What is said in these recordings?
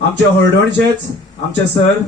आमचे हळडणचेच आमचे सर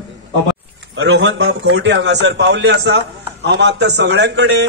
रोहन बाब खवटे हांगासर पावल्ले आसा। हांव मागता सगळ्यांकडे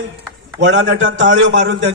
व्हडा नेटान ताळयो मारून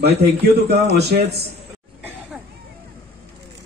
बाय थँक्यू तुका। अशेंच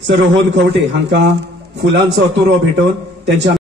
सर रोहन खवटे हांकां फुलांचो तुरो भेटोवन त्यांच्या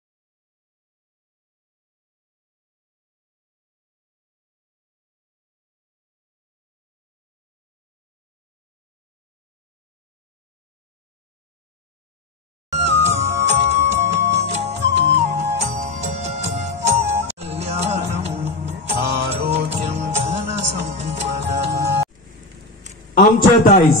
आमच्या दायज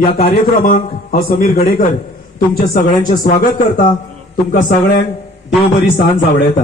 या कार्यक्रमाक हांव समीर गडेकर तुमचे सगळ्यांचे स्वागत करता। तुमकां सगळ्यांक देव बरी सांज आवडेता।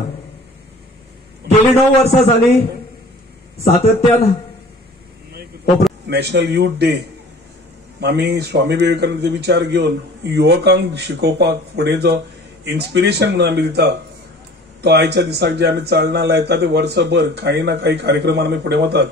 गेली 9 वर्सां जाली सातत्यान नॅशनल युथ डे आमी स्वामी विवेकानंदाचे विचार घेवन युवकांक शिकोवपाक फुडें जो इन्स्पिरेशन म्हणून आमी दिता तो आयच्या दिसाक जे आमी चालना लायता ते वर्सभर काही ना काही कार्यक्रमान आमी फुडें वतात।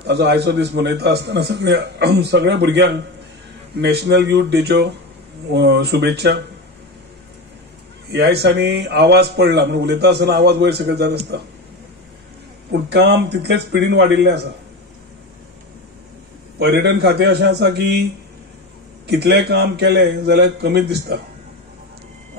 ताजो आयचो दीस मनयता आसतना सगळ्या भुरग्यांक नॅशनल युथ डेच्यो शुभेच्छा। ह्या दिसांनी आवाज पडला म्हणजे उलयता आसतना आवाज वयर सकयल जात आसता पूण काम तितलेच स्पिडीन वाडिल्लें आसा। पर्यटन खातें अशें आसा की कितलें काम केलें जाल्यार कमीच दिसता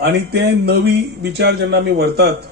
आनी ते नवी विचार जेन्ना आमी व्हरतात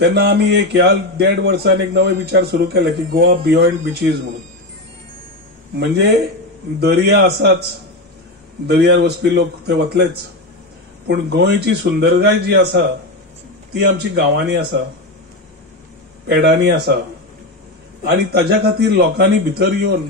तेन्ना आमी एक ह्या 1.5 वर्षांनी एक नवे विचार सुरू केले की गोवा बियॉन्ड बीचीज म्हणून। म्हणजे दर्या आसाच, दर्यार वचपी लोक ते वतलेच पूण गोंयची सुंदरकाय जी आसा ती आमची गांवांनी आसा, पेडांनी आसा आनी ताज्या खातीर लोकांनी भितर येवन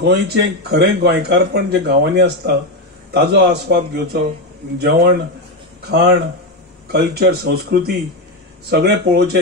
गोंयचे खरें गोंयकारपण जे गांवांनी आसता ताजो आस्वाद घेवचो। जेवण खाण कल्चर संस्कृती सगळे पळोवचे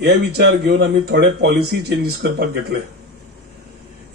हे विचार घेवन आमी थोडे पॉलिसी चेंजीस करपाक घेतले।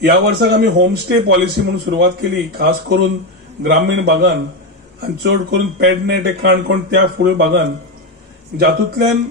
ह्या वर्साक आमी होमस्टे पॉलिसी म्हणून सुरवात केली, खास करून ग्रामीण भागान आनी चड करून पेडणे ते काणकोण त्या फुडें भागान, जातूंतल्यान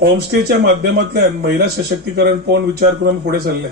होमस्टेच्या माध्यमांतल्यान महिला सशक्तीकरण पळोवन विचार करून फुडें सरले।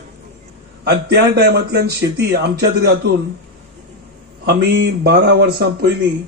आनी त्या टायमांतल्यान शेती आमच्या तरी हातूंत आमी 12 वर्सां पयलीं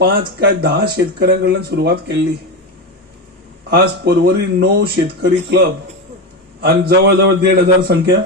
5 काय 10 शेतकऱ्यां कडल्यान सुरवात केल्ली। आज पर्वरी 9 शेतकरी क्लब आणि जवळजवळ 1,500 संख्या,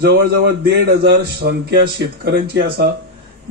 जवळजवळ 1,500 संख्या शेतकऱ्यांची आसा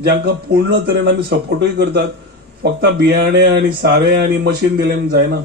ज्यांका पूर्ण तरेन आमी सपोर्टूय करतात। फक्त बियाणे आणि सारे आणि मशीन दिले जायना,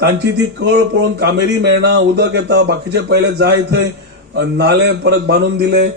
तांची ती कळ पळोवन कामेरी मेळना, उदक येता, बाकीचे पहिले जाय थंय नाले परत बांदून दिले,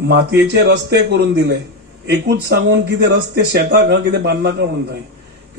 मातयेचे रस्ते करून दिले। एकूच सांगून की ते रस्ते शेताक कितें बांदनाका म्हणून थंय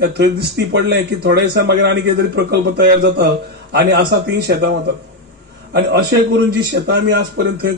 दिसती पडले की थोड्या दिसां मागीर आनी कितें तरी प्रकल्प तयार जाता आनी आसा ती शेतां वतात। आनी अशें करून जी शेतां आमी आज पर्यंत थंय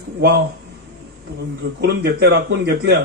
करून घेतल्या, राखून घेतल्या,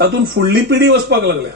तातूंत फुडली पिढी वचपाक लागल्या।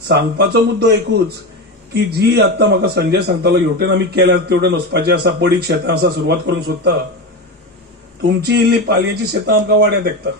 सांगपाचो मुद्दो एकूच की जी आतां म्हाका संजय सांगतालो हेवटेन आमी केल्या तेवटेन वचपाचें आसा, पडीक शेतां आसा सुरवात करूंक सोदता, तुमची इल्ली पालयेची शेतां आमकां वाड्यात तेकता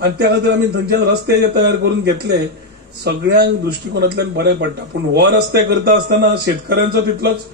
आनी त्या खातीर आमी थंयच्यान रस्ते जे तयार करून घेतले सगळ्यांक दृष्टिकोनांतल्यान बरें पडटा। पूण हो रस्ते करता आसतना शेतकऱ्यांचो तितलोच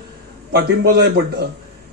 पाठिंबो जाय पडटा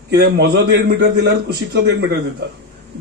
कित्याक म्हजो 1.5 मीटर दिल्यार कुशीकचो 1.5 मीटर दिता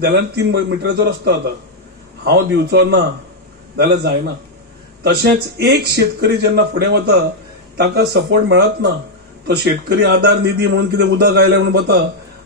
जाल्यार 3 मिटराचो रस्तो जाता, हांव दिवचो ना जाल्यार जायना। तशेंच एक शेतकरी जेन्ना फुडें वता ताका सपोर्ट मेळत ना, तो शेतकरी आधार निधी म्हणून कितें उदक आयलें म्हणून वता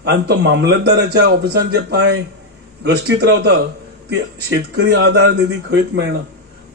आनी तो मामलतदाराच्या ऑफिसान जे पांय घश्टीत रावता ती शेतकरी आधार निधी खंयच मेळना।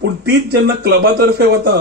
पूण तीच जेन्ना क्लबातर्फे वता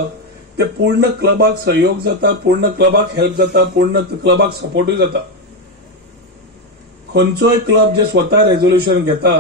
ते पूर्ण क्लबाक सहयोग जाता, पूर्ण क्लबाक हेल्प जाता, पूर्ण क्लबाक सपोर्टूय जाता। खंयचोय क्लब जे स्वता रेझोल्युशन घेता,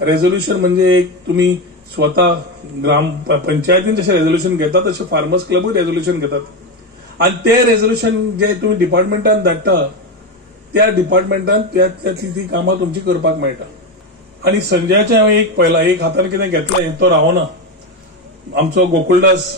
रेझोल्युशन म्हणजे एक तुम्ही स्वतः ग्राम पंचायतीन जसे रेझोल्युशन घेतात तसे फार्मर्स क्लबूय रेझोल्युशन घेतात आणि ते रेझोल्युशन जे तुम्ही डिपार्टमेंटान धाडटा त्या डिपार्टमेंटान ती कामां तुमची करपाक मेळटा. आनी संजयाचे हांवें एक पळयला, एक हातान कितें घेतलें तो रावना. आमचो गोकुळदास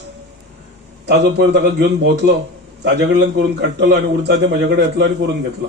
ताजो पयर ताका घेवन भोंवतलो, ताजे कडल्यान करून काडटलो आनी उरता ते म्हजे कडेन येतलो आनी करून घेतलो.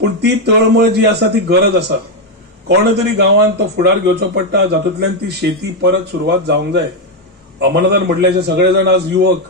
पूण ती तळमळ जी आसा ती गरज आसा. कोण तरी गांवांत तो फुडार घेवचो पडटा, जातूंतल्यान ती शेती परत सुरवात जावंक जाय. अमरनाथान म्हटल्याचे सगळे जाण आज युवक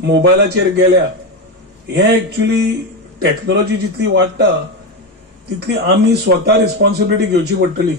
मोबायलाचेर गेल्या. हे एक्चुअली टेक्नॉलॉजी जितली वाडटा तितली आमी स्वता रिस्पॉन्सिबिलिटी घेवची पडटली.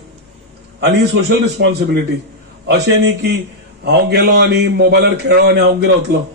आनी ही सोशल रिस्पॉन्सिबिलिटी. अशें न्ही की हांव गेलो आनी मोबायलार खेळ्ळो आनी हांव गिरावतलो.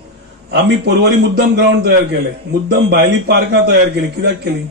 आमी परवरी मुद्दम ग्राउंड तयार केले, मुद्दम भायली पार्कां तयार केली. कित्याक केली?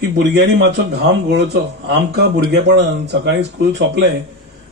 की भुरग्यांनी मातसो घाम गळोवचो. आमकां भुरगेपणान सकाळी स्कूल सोंपलें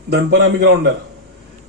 दनपार आमी ग्राउंडार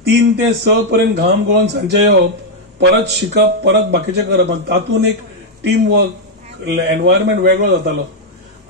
3 ते 6 पर्यंत घाम गळोवन सांजचे येवप, परत शिकप, परत बाकीचें करप. तातूंत एक टीम वर्क एनवायरमेंट वेगळो जातालो.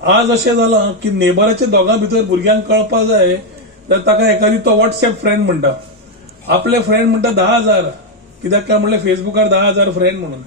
आज अशें जालां की नेबराच्या दोगां भितर भुरग्यांक कळपाक जाय जाल्यार ताका एखादी तो व्हॉट्सएप फ्रेंड म्हणटा. आपले फ्रेंड म्हणटा 10,000. कित्याक काय म्हणल्यार फेसबुकार 10,000 फ्रेंड म्हणून.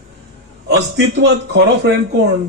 अस्तित्वात खरो फ्रेंड कोण?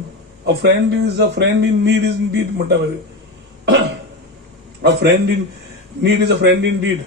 A friend is a friend in need is deed म्हणटा. A friend in need is a friend in deed.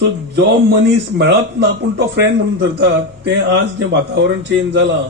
So जो मनीस मेळत ना पूण तो फ्रेंड म्हणून धरता, ते आज जे वातावरण चेंज जालां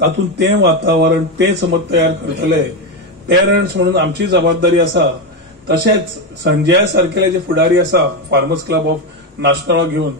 तातूंत तें वातावरण ते समज तयार करतले. पेरंट्स म्हणून आमची जबाबदारी आसा. तशेंच संजया सारकेले जे फुडारी आसा फार्मर्स क्लब ऑफ नाशनल घेवन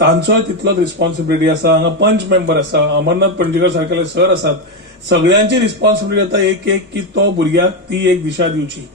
तांचोय तितलोच रिस्पॉन्सिबिलिटी आसा. हांगा पंच मेंबर आसा, अमरनाथ पणजीकर सारकेले सर आसात. सगळ्यांची रिस्पॉन्सिबिलिटी आसा एक की तो भुरग्याक ती एक दिशा दिवची.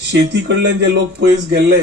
शेती कडल्यान जे लोक पयस गेल्ले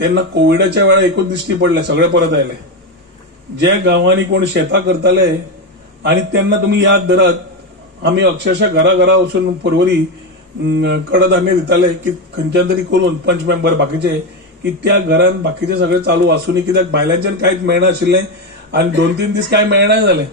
तेन्ना कोविडाच्या वेळार एकूच दिश्टी पडले, सगळे परत आयले. जे गांवांनी कोण शेतां करताले आनी तेन्ना तुमी याद धरात, आमी अक्षरशः घरा वचून परवरी कडधान्य दिताले की खंयच्यान तरी करून पंच मेंबर बाकीचे, की त्या घरान बाकीचे सगळे चालू आसूनी. कित्याक भायल्यांच्यान कांयच मेळनाशिल्लें आनी 2-3 दीस कांय मेळनाय जालें.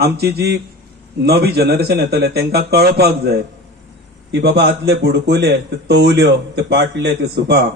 आमची जी नवी जनरेशन येतले तांकां कळपाक जाय की बाबा आदले बुडकुले, ते तवल्यो, ते पाटले, ते सुपां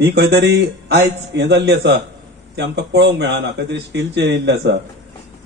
ही खंय तरी आयज हें जाल्ली आसा, ती आमकां पळोवंक मेळना. खंय तरी स्टीलचे येयल्ले आसा.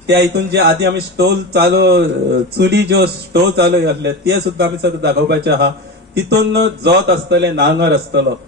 त्या हितून जे आदी आमी चुली ज्यो स्टोव चालू आसले ते सुद्दां आमी सगळे दाखोवपाचे आहा. तितून जोत आसतले, नांगर आसतलो,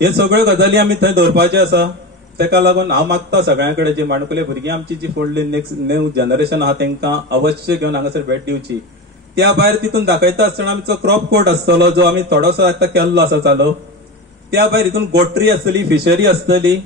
हे सगळ्यो गजाली आमी थंय दवरपाचे आसा. तेका लागून हांव मागता सगळ्यां कडेन जे माणकुले भुरगीं आमची जी फुडली नेक्स्ट न्यू जनरेशन आहा तांकां अवश्य घेवन हांगासर भेट दिवची. त्या भायर तितून दाखयता आसतना आमचो क्रॉप कोट आसतलो जो आमी थोडोसो आतां केल्लो आसा चालू. त्या भायर हितून गोट्री आसतली, फिशरी आसतली,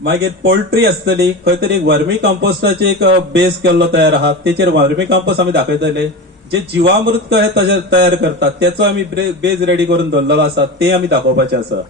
मागीर पोल्ट्री आसतली. खंय तरी वर्मी कंपोस्टाचे एक बेस केल्लो तयार आहा, तेचेर वर्मी कंपोस्ट आमी दाखयतले. जे जिवामृत कशें तयार करतात तेचो आमी बेज रेडी करून दवरलेलो आसा, ते आमी दाखोवपाचे आसा.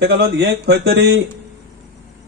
तेका लागून हे खंय तरी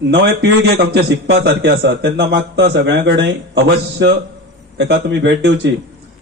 नवे पिळगेक आमचे शिकपा सारखे आसा. तेन्ना मागता सगळ्यां कडेन अवश्य एका तुमी भेट दिवची.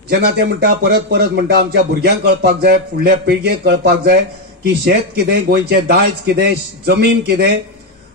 जेन्ना ते म्हणटा परत म्हणटा आमच्या भुरग्यांक कळपाक जाय, फुडल्या पिळगेक कळपाक जाय की शेत कितें, गोंयचें दायज कितें, जमीन कितें,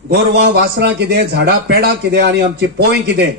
गोरवां वासरां कितें, झाडां पेडां कितें आनी आमची पोंय कितें,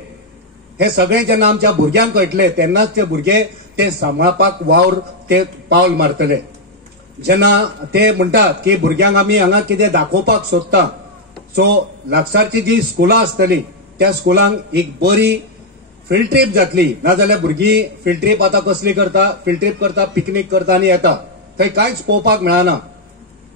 हे सगळें जेन्ना आमच्या भुरग्यांक कळटले तेन्नाच ते भुरगे ते सांबाळपाक वावर ते पावल मारतले. जेन्ना ते म्हणटात की भुरग्यांक आमी हांगा कितें दाखोवपाक सोदता, सो लागसारची जी स्कुलां आसतली त्या स्कुलांक एक बरी फिल्ड ट्रीप जातली. नाजाल्यार भुरगीं फिल्ड ट्रीप आतां कसली करता, फिल्ड ट्रीप करता, पिकनीक करता आनी येता, थंय कांयच पळोवपाक मेळना.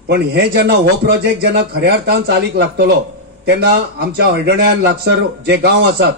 पण हे जेन्ना हो प्रोजेक्ट जेन्ना खऱ्या अर्थान चालीक लागतलो तेन्ना आमच्या हळदण्यान लागसर जे गांव आसात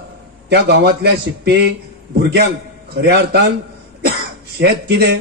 त्या गांवांतल्या शिकपी भुरग्यांक खऱ्या अर्थान शेत कितें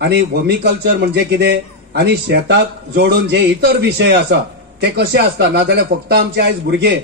आनी वर्मिकल्चर म्हणजे कितें आनी शेताक जोडून जे इतर विशय आसा ते कशे आसता. नाजाल्यार फक्त आमचे आयज भुरगे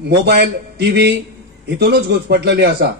मोबायल, टीव्ही हितूनच घुसपटलेले आसा.